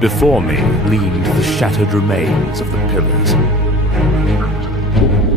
Before me leaned the shattered remains of the pillars.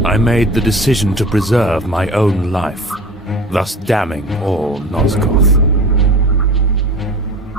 I made the decision to preserve my own life, thus damning all Nosgoth.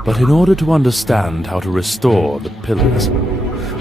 But in order to understand how to restore the pillars,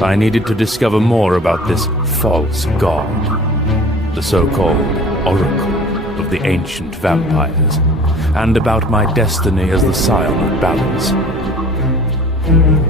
I needed to discover more about this false god, the so-called Oracle of the ancient vampires, and about my destiny as the scion of balance.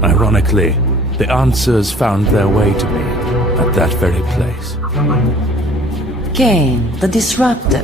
Ironically, the answers found their way to me at that very place. Kain, the Disruptor,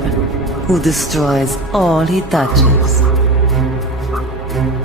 who destroys all he touches.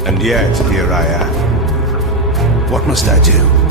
And yet, here I am. What must I do?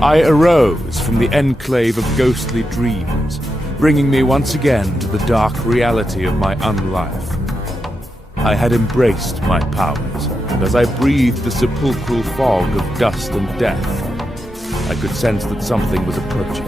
I arose from the enclave of ghostly dreams, bringing me once again to the dark reality of my unlife. I had embraced my powers, and as I breathed the sepulchral fog of dust and death, I could sense that something was approaching.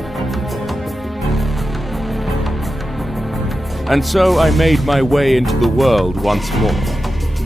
And so I made my way into the world once more,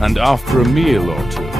and after a meal or two,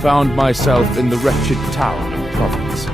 found myself in the wretched town of Province.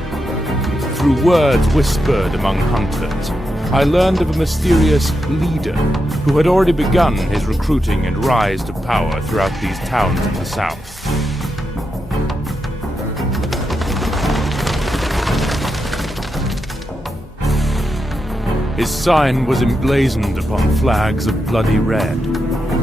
Through words whispered among hunters, I learned of a mysterious leader who had already begun his recruiting and rise to power throughout these towns in the south. His sign was emblazoned upon flags of bloody red,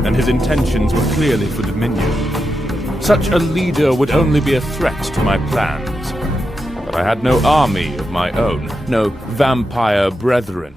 and his intentions were clearly for dominion. Such a leader would only be a threat to my plans, but I had no army of my own, no vampire brethren.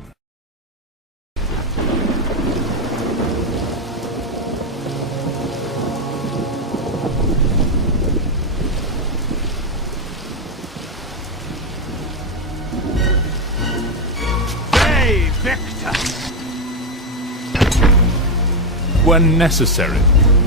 When necessary,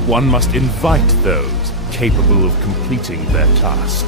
one must invite those capable of completing their task.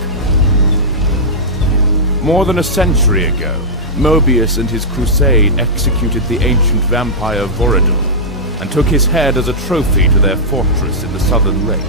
More than a century ago, Mobius and his crusade executed the ancient vampire Vorador and took his head as a trophy to their fortress in the southern lake.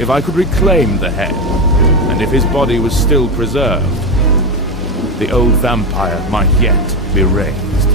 If I could reclaim the head, and if his body was still preserved, the old vampire might yet be raised.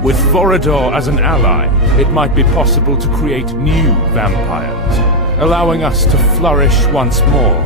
With Vorador as an ally, it might be possible to create new vampires, allowing us to flourish once more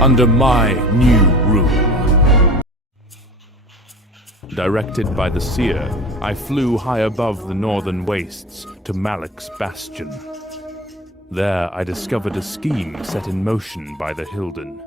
under my new rule. Directed by the seer, I flew high above the northern wastes to Malek's bastion. There I discovered a scheme set in motion by the Hilden.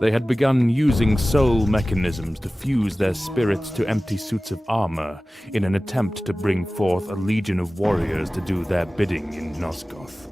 They had begun using soul mechanisms to fuse their spirits to empty suits of armor in an attempt to bring forth a legion of warriors to do their bidding in Nosgoth.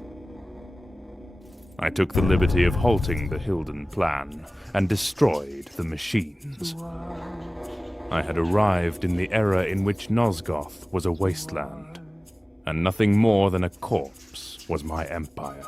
I took the liberty of halting the Hilden plan and destroyed the machines. I had arrived in the era in which Nosgoth was a wasteland, and nothing more than a corpse was my empire.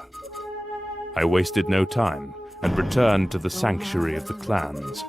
I wasted no time and returned to the sanctuary of the clans.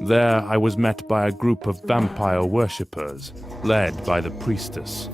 There I was met by a group of vampire worshippers, led by the priestess,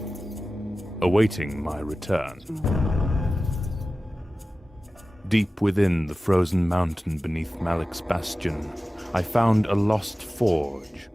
awaiting my return. Deep within the frozen mountain beneath Malek's bastion, I found a lost forge.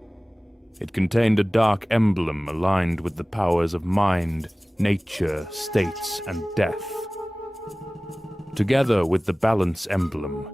It contained a dark emblem aligned with the powers of mind, nature, states, and death. Together with the balance emblem,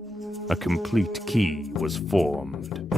a complete key was formed.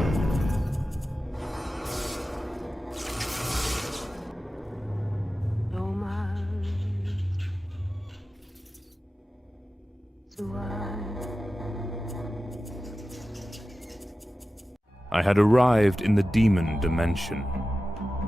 I had arrived in the demon dimension,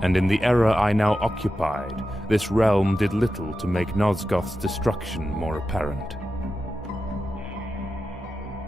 and in the era I now occupied, this realm did little to make Nosgoth's destruction more apparent.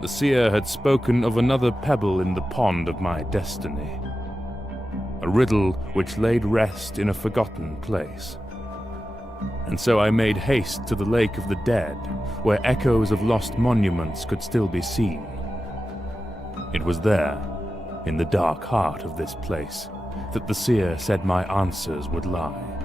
The seer had spoken of another pebble in the pond of my destiny, a riddle which laid rest in a forgotten place. And so I made haste to the Lake of the Dead, where echoes of lost monuments could still be seen. It was there, in the dark heart of this place, that the seer said my answers would lie.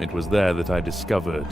It was there that I discovered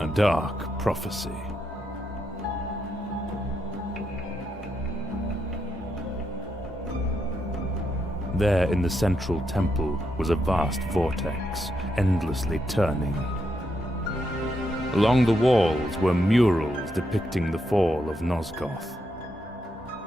a dark prophecy. There in the central temple was a vast vortex, endlessly turning. Along the walls were murals depicting the fall of Nosgoth.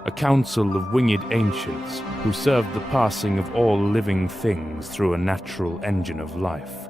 A council of winged ancients who served the passing of all living things through a natural engine of life.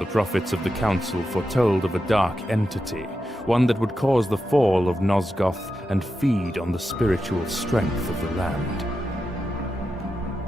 The prophets of the council foretold of a dark entity, one that would cause the fall of Nosgoth and feed on the spiritual strength of the land.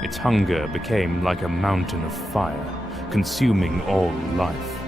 Its hunger became like a mountain of fire, consuming all life.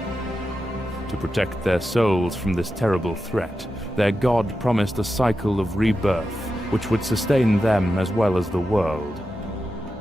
To protect their souls from this terrible threat, their god promised a cycle of rebirth which would sustain them as well as the world,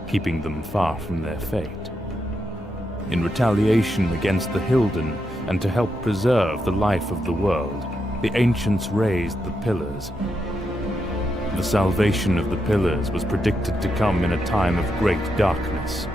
keeping them far from their fate. In retaliation against the Hilden, and to help preserve the life of the world, the ancients raised the Pillars. The salvation of the Pillars was predicted to come in a time of great darkness.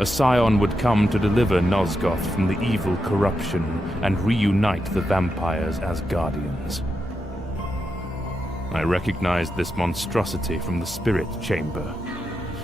A scion would come to deliver Nosgoth from the evil corruption and reunite the vampires as guardians. I recognized this monstrosity from the spirit chamber.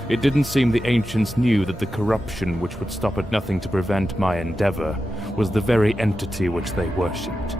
It didn't seem the ancients knew that the corruption which would stop at nothing to prevent my endeavor was the very entity which they worshipped.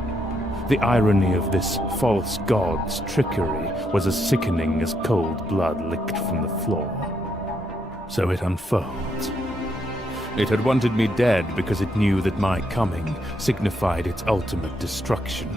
The irony of this false god's trickery was as sickening as cold blood licked from the floor. So it unfolds. It had wanted me dead because it knew that my coming signified its ultimate destruction.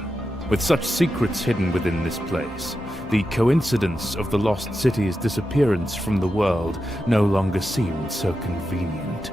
With such secrets hidden within this place, the coincidence of the lost city's disappearance from the world no longer seemed so convenient.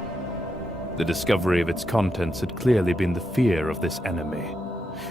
The discovery of its contents had clearly been the fear of this enemy,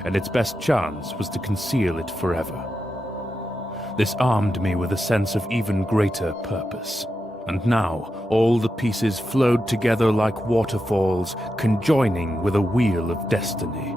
and its best chance was to conceal it forever. This armed me with a sense of even greater purpose, and now all the pieces flowed together like waterfalls, conjoining with a wheel of destiny.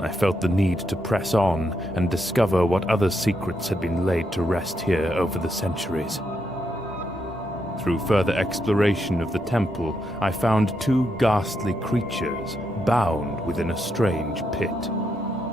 I felt the need to press on and discover what other secrets had been laid to rest here over the centuries. Through further exploration of the temple, I found two ghastly creatures bound within a strange pit.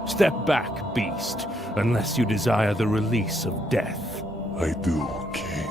Step back, beast, unless you desire the release of death. I do, Kain.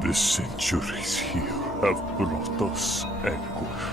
The centuries here have brought us anguish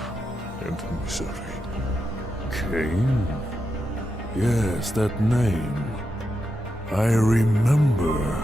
and misery. Kain? Yes, that name. I remember.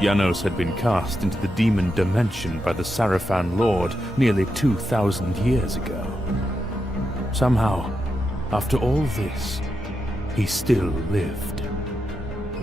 Janos had been cast into the demon dimension by the Sarafan Lord nearly 2,000 years ago. Somehow, after all this, he still lived.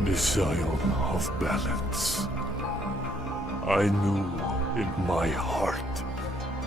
The scion of balance. I knew in my heart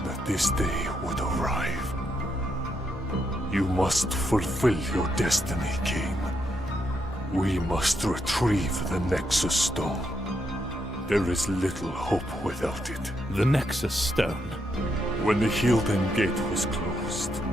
that this day would arrive. You must fulfill your destiny, Kain. We must retrieve the Nexus Stone. There is little hope without it. The Nexus Stone. When the Hilden Gate was closed,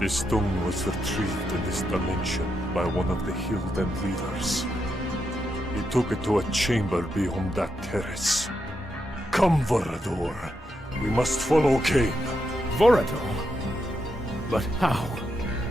the stone was retrieved in this dimension by one of the Hilden leaders. He took it to a chamber beyond that terrace. Come, Vorador. We must follow Kain. Vorador? But how?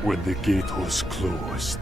When the gate was closed,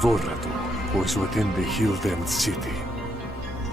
Vorador was within the Hilden city.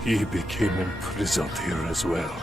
He became imprisoned here as well.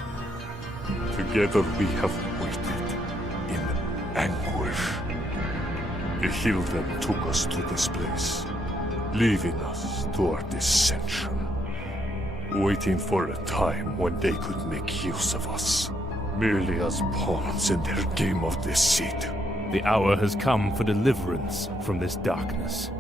Together we have waited in anguish. The Hilden took us to this place, leaving us to our dissension. Waiting for a time when they could make use of us, merely as pawns in their game of deceit. The hour has come for deliverance from this darkness.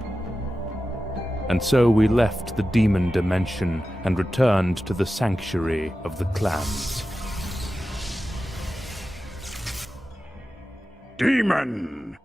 And so we left the demon dimension and returned to the sanctuary of the clans. Demon!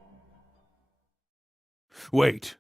Wait.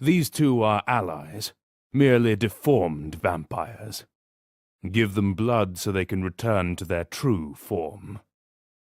These two are allies, merely deformed vampires. Give them blood so they can return to their true form.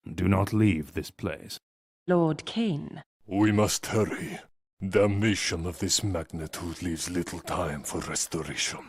Do not leave this place. Lord Kain. We must hurry. Damnation of this magnitude leaves little time for restoration.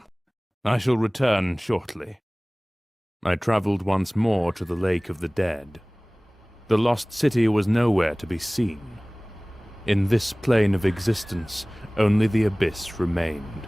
I shall return shortly. I traveled once more to the Lake of the Dead. The lost city was nowhere to be seen. In this plane of existence, only the abyss remained.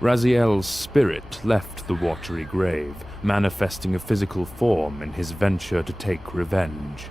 Raziel's spirit left the watery grave, manifesting a physical form in his venture to take revenge.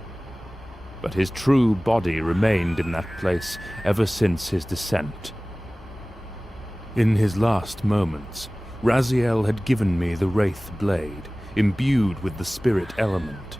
But his true body remained in that place ever since his descent. In his last moments, Raziel had given me the Wraith Blade, imbued with the spirit element,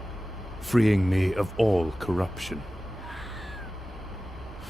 freeing me of all corruption.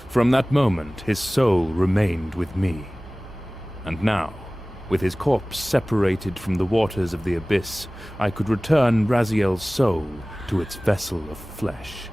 From that moment, his soul remained with me. And now, with his corpse separated from the waters of the abyss, I could return Raziel's soul to its vessel of flesh.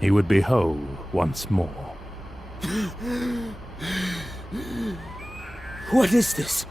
He would be whole once more. What is this?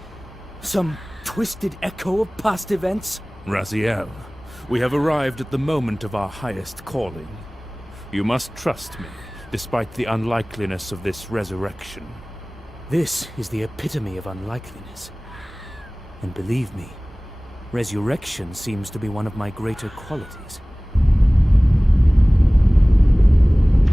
Some twisted echo of past events? Raziel, we have arrived at the moment of our highest calling. You must trust me, despite the unlikeliness of this resurrection. This is the epitome of unlikeliness. And believe me, resurrection seems to be one of my greater qualities.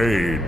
Kain,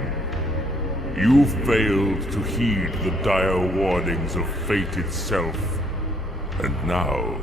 you failed to heed the dire warnings of fate itself. And now,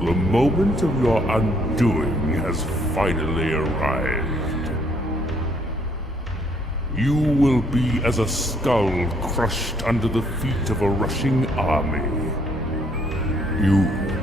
the moment of your undoing has finally arrived. You will be as a skull crushed under the feet of a rushing army. You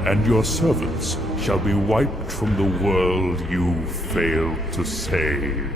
and your servants shall be wiped from the world you failed to save.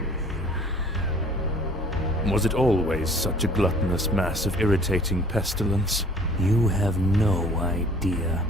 Was it always such a gluttonous mass of irritating pestilence? You have no idea.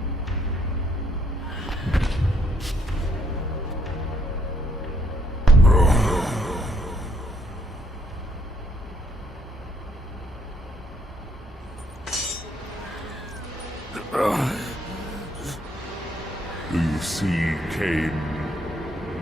Do you see, Kain?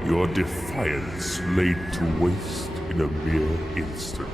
Your defiance laid to waste in a mere instant.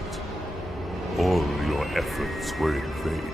All your efforts were in vain.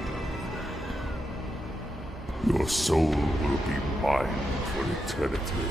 Your soul will be mine for eternity.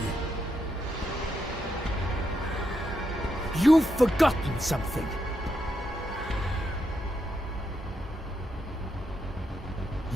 You've forgotten something.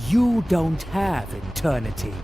You don't have eternity.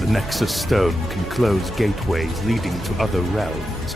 The Nexus Stone can close gateways leading to other realms.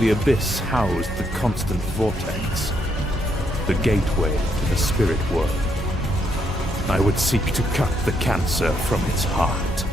The Abyss housed the constant vortex, the gateway to the spirit world. I would seek to cut the cancer from its heart.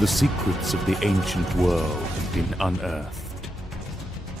The secrets of the ancient world have been unearthed.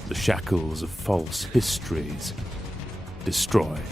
The shackles of false histories destroyed.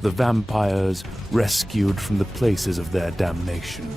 The vampires rescued from the places of their damnation.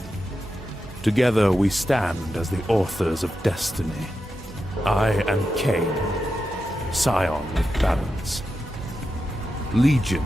Together we stand as the authors of destiny. I am Kain, scion of balance. Legion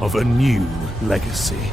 of a new legacy.